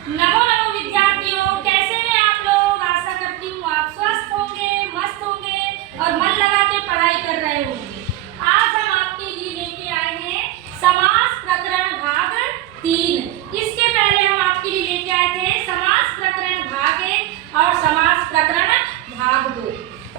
नमो नमो विद्यार्थियों, कैसे हैं आप लोग। आशा करती हूँ आप स्वस्थ होंगे, मस्त होंगे और मन लगा के पढ़ाई कर रहे होंगे। आज हम आपके लिए लेके आए हैं समास प्रकरण भाग 3। इसके पहले हम आपके लिए लेके आए थे समास प्रकरण भाग 1 और समास प्रकरण भाग 2।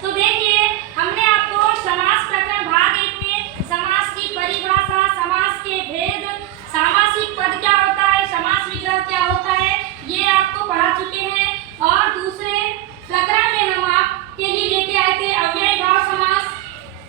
तो देखिए, हमने आपको समास प्रकरण भाग 1 में समास की परिभाषा, समास के भेद, सामासिक पद क्या होता है, समास विग्रह क्या होता है, ये आपको पढ़ा चुके हैं। और दूसरे प्रकरण में हम आपके लिए लेके आए थे अव्ययी भाव समास,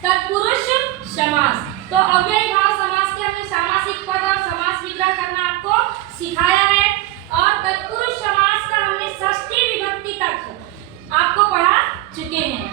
तत्पुरुष समास। तो अव्ययी भाव समास के हमने सामासिक पद और समास विग्रह करना आपको सिखाया है और तत्पुरुष समास का हमने षष्ठी विभक्ति तक आपको पढ़ा चुके हैं।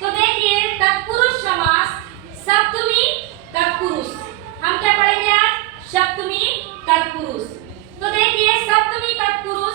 तो देखिए, तत्पुरुष समास सप्तमी तत्पुरुष, हम क्या पढ़ेंगे आज, सप्तमी तत्पुरुष। तो देखिए, सप्तमी तत्पुरुष,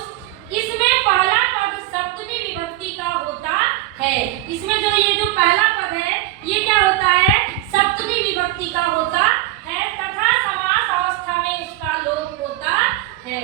इसमें पहला पद सप्तमी विभक्ति का होता है। इसमें जो ये जो पहला पद है ये क्या होता है, सप्तमी विभक्ति का होता है तथा समास अवस्था में उसका लोप होता है।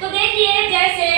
तो देखिए, जैसे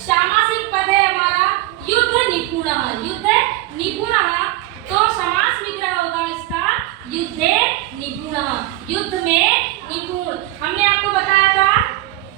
सामासिक पद है हमारा युद्ध निपुणः, युद्ध निपुणः, तो समास विग्रह होगा इसका युद्धे निपुणः, युद्ध में निपुण। हमने आपको बताया था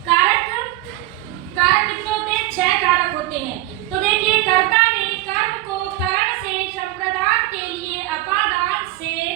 कारक कितने होते हैं, 6 कारक होते हैं। तो देखिए, कर्ता ने कर्म को करण से संप्रदान के लिए अपादान से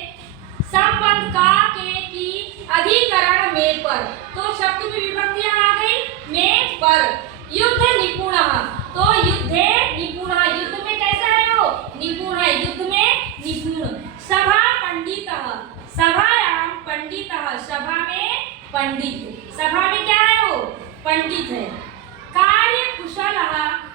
संबंध का के की अधिकरण में पर, तो सप्तमी विभक्ति आ गई में पर। युद्ध निपुणः, तो युद्धे निपुणः, युद्ध में कैसा है वो, निपुण है, युद्ध में निपुण। सभा पंडितः, सभायां पंडितः, सभा में पंडित, सभा में क्या है वो, पंडित है। कार्य कुशलः,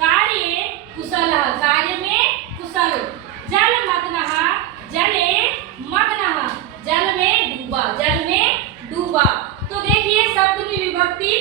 कार्ये कुशलः, कार्य में कुशल। जल मग्नः, जले मग्नः, जल में डूबा, जल में डूबा। तो देखिए, सप्तमी विभक्ति,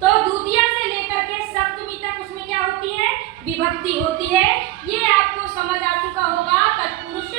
तो द्वितीय से लेकर के सप्तमी तक उसमें क्या होती है, विभक्ति होती है। ये आपको समझ आ चुका होगा तत्पुरुष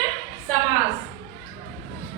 समास।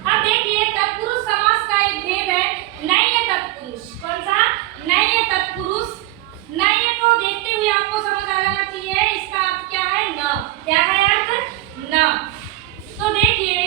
अब देखिए, तत्पुरुष समास का एक भेद है नैय तत्पुरुष। कौन सा, नैय तत्पुरुष। नैय को देखते हुए आपको समझ आ जाना चाहिए इसका अर्थ क्या है, न, क्या है अर्थ, न। तो देखिए,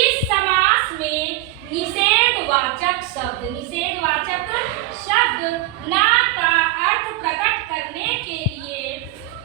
इस समास में निषेधवाचक शब्द, निषेधवाचक शब्द न का अर्थ प्रकट करने के लिए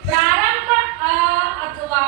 प्रारंभ अथवा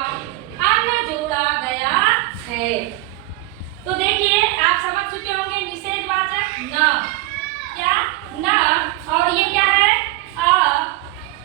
अन जोड़ा गया है। तो देखिए, आप समझ चुके होंगे निषेधवाचक न, क्या, न, और ये क्या है,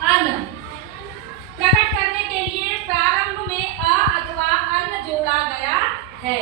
अन, प्रकट करने के लिए प्रारंभ में अ अथवा अन जोड़ा गया है।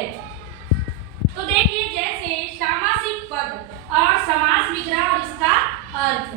तो देखिए, जैसे सामासिक पद और समास विग्रह और इसका अर्थ।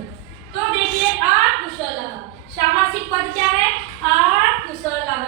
तो देखिए, अकुशलः, सामासिक पद क्या है, अकुशलः,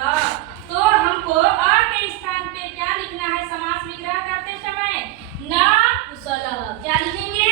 तो हमको अ के स्थान पे क्या लिखना है समास विग्रह करते समय, न कुशलः, क्या लिखेंगे,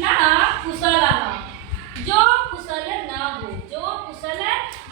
न कुशलः, जो कुशल न हो, जो कुशल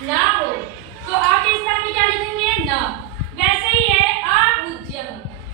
न हो। तो अ के स्थान पे क्या लिखेंगे, न। वैसे ही है अपूज्यः,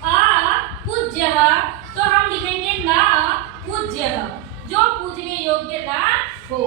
अपूज्यः, तो हम लिखेंगे न पूज्यः, जो पूजने योग्य न हो।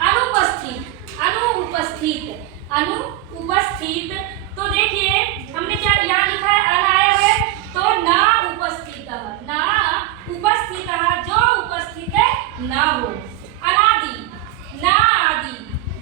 अनुपस्थित, अनुपस्थित, अनुपस्थित, तो देखिए, हमने क्या यहाँ लिखा है, अन आया है, तो न उपस्थितः, न उपस्थितः, जो उपस्थित न हो। अनादि, न आदि,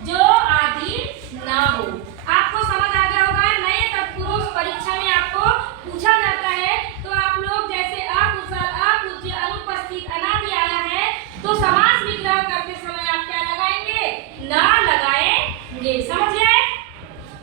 जो आदि न हो। आपको समझ आ गया होगा। नए तत्पुरुष परीक्षा में आपको पूछा जाता है, तो आप लोग जैसे अकुशल, अपूज्य, अनुपस्थित, अनादि आया है, तो समास विग्रह करते समय आप क्या लगाएंगे, न लगाएंगे। समझ गए।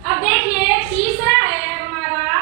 अब देखिए, तीसरा है हमारा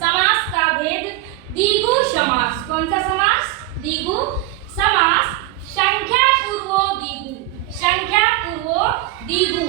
समास का भेद द्विगु समास। कौन सा समास, द्विगु समास। संख्या पूर्वो द्विगु, संख्या पूर्वो द्विगु,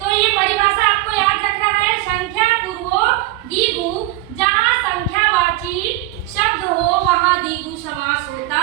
तो ये परिभाषा आपको याद रखना है। संख्या पूर्वो द्विगु, जहाँ संख्यावाची शब्द हो वहाँ द्विगु समास होता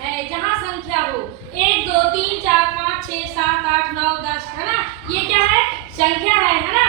है। जहाँ संख्या हो 1 2 3 4 5 6 7 8 9 10, है ना, ये क्या है, संख्या है ना।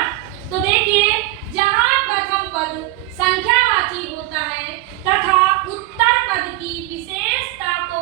तो देखिए, जहाँ प्रथम पद संख्यावाची होता है तथा उत्तर पद की विशेषता को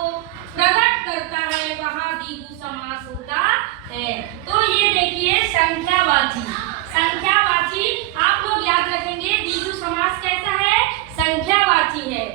प्रकट करता है वहाँ द्विगु समास होता है। है। तो ये देखिए संख्यावाची। संख्यावाची आप लोग याद रखेंगे द्विगु समास कैसा है, संख्यावाची है।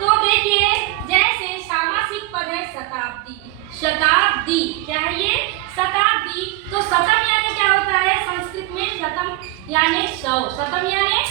तो देखिए जैसे सामासिक पद है शताब्दी, शताब्दी क्या है ये, शताब्दी। तो शतम यानी क्या होता है संस्कृत में, शतम यानी 100, शतम यानी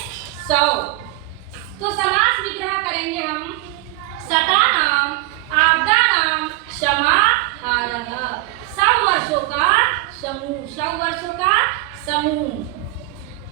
100। तो समास विग्रह करेंगे हम, शतानाम आब्दानाम समाहारः, 100 वर्षों का समूह, 100 वर्षों का समूह।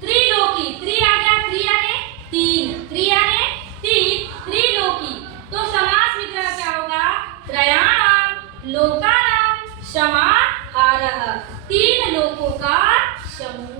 त्रिलोकी, त्रि आ गया, त्रि यानी 3, त्रि यानी 3, त्रिलोकी। तो समास विग्रह क्या होगा, त्रयाणाम लोकानाम समाहारः, 3 लोकों का समूह।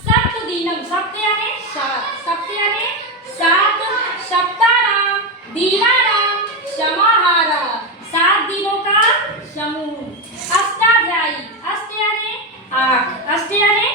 सप्तदिनम, सप्त यानी 7, सप्त यानी 7, सप्तानाम दिनानाम समाहारः, 7 दिनों का समूह। अष्टाध्यायी, अष्ट यानी 8, अष्ट यानी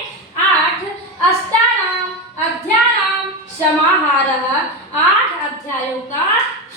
8, अष्टानाम अध्यायानाम समाहारः, 8 अध्यायों का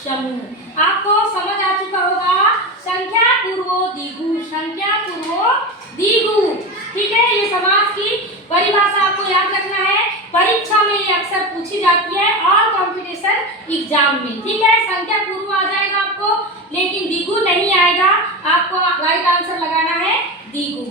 समूह। आपको समझ आ चुका होगा संख्या पूर्वो द्विगु, संख्या पूर्वो द्विगु। ठीक है, ये समास की परिभाषा आपको याद रखना है, परीक्षा में ये अक्सर पूछी जाती है और कंपटीशन एग्जाम में। ठीक है, संख्या पूर्व आ जाएगा आपको, लेकिन द्विगु नहीं आएगा। आपको राइट आंसर लगाना है द्विगु।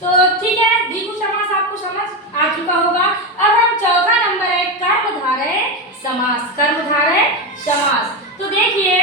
तो ठीक है, द्विगु समास आपको समझ आ चुका होगा। अब हम चौथा नंबर है कर्मधारय समास, कर्मधारय समास। तो देखिए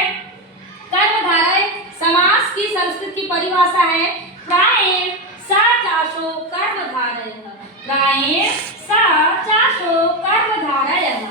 कर्मधारय समास की संस्कृत की परिभाषा है प्रायेण स चासो कर्मधारयः, प्रायेण स चासो कर्मधारयः।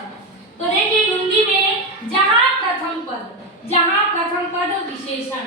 तो देखिए हिंदी में जहाँ प्रथम पद, जहाँ प्रथम पद विशेषण,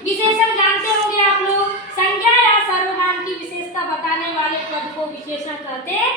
विशेषण जानते होंगे आप लोग, संज्ञा या सर्वनाम की विशेषता बताने वाले पद को विशेषण कहते हैं,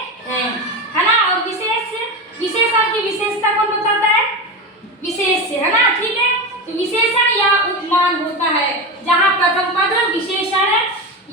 है ना। और विशेषण की विशेषता कौन बताता है, विशेष्य, है ना। ठीक है, तो विशेषण या उपमान होता है, जहाँ प्रथम पद विशेषण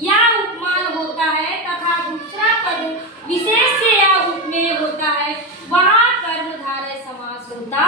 या उपमान होता है तथा दूसरा पद विशेष्य या उपमेय होता है, वहाँ कर्मधारय समास होता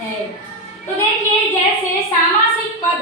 है। तो देखिए जैसे सामासिक पद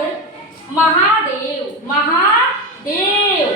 महादेव, महादेव,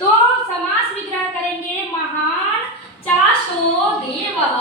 तो समास विग्रह करेंगे महान चासो देवः,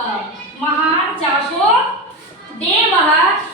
महान चासो देवः,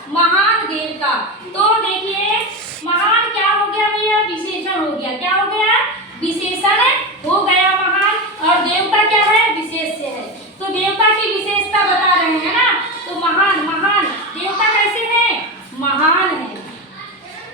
महान देव का। तो देखिए महान क्या हो गया भैया, विशेषण हो गया, क्या हो गया, विशेषण हो गया महान, और देवता क्या है, विशेष्य है। तो देवता की विशेषता बता रहे हैं ना, तो महान, महान देवता कैसे है, महान है।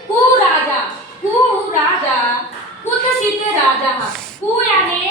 कुराजा, कुराजा, कुत्सित राजा, कु यानी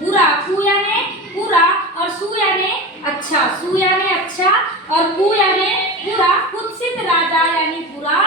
बुरा, कु यानी बुरा, और सु यानी अच्छा, सु यानी अच्छा, और कु यानी बुरा, कुत्सित राजा यानी बुरा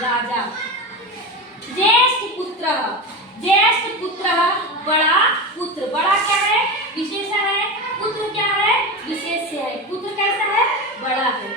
राजा। ज्येष्ठ पुत्र, ज्येष्ठ पुत्र बड़ा पुत्र, बड़ा क्या है, विशेषण है, पुत्र क्या है, विशेष्य है, पुत्र कैसा है, बड़ा है।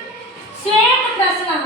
श्वेत कृष्ण,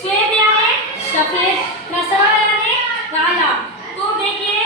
श्वेत यानी सफेद, कृष्ण यानी काला। तो देखिए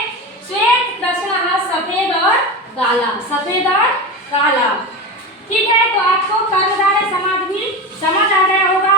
श्वेत कृष्ण सफेद और काला, सफेद और काला। ठीक है, तो आपको कर्मधारय समास भी समझ आ गया होगा।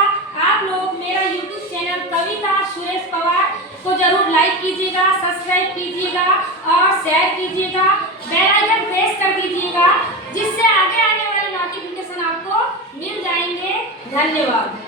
आप लोग मेरा YouTube चैनल कविता सुरेश पवार को जरूर लाइक कीजिएगा, सब्सक्राइब कीजिएगा और शेयर कीजिएगा, बेल आइकन प्रेस कर दीजिएगा, जिससे आगे आने वाले नोटिफिकेशन आपको मिल जाएंगे। धन्यवाद।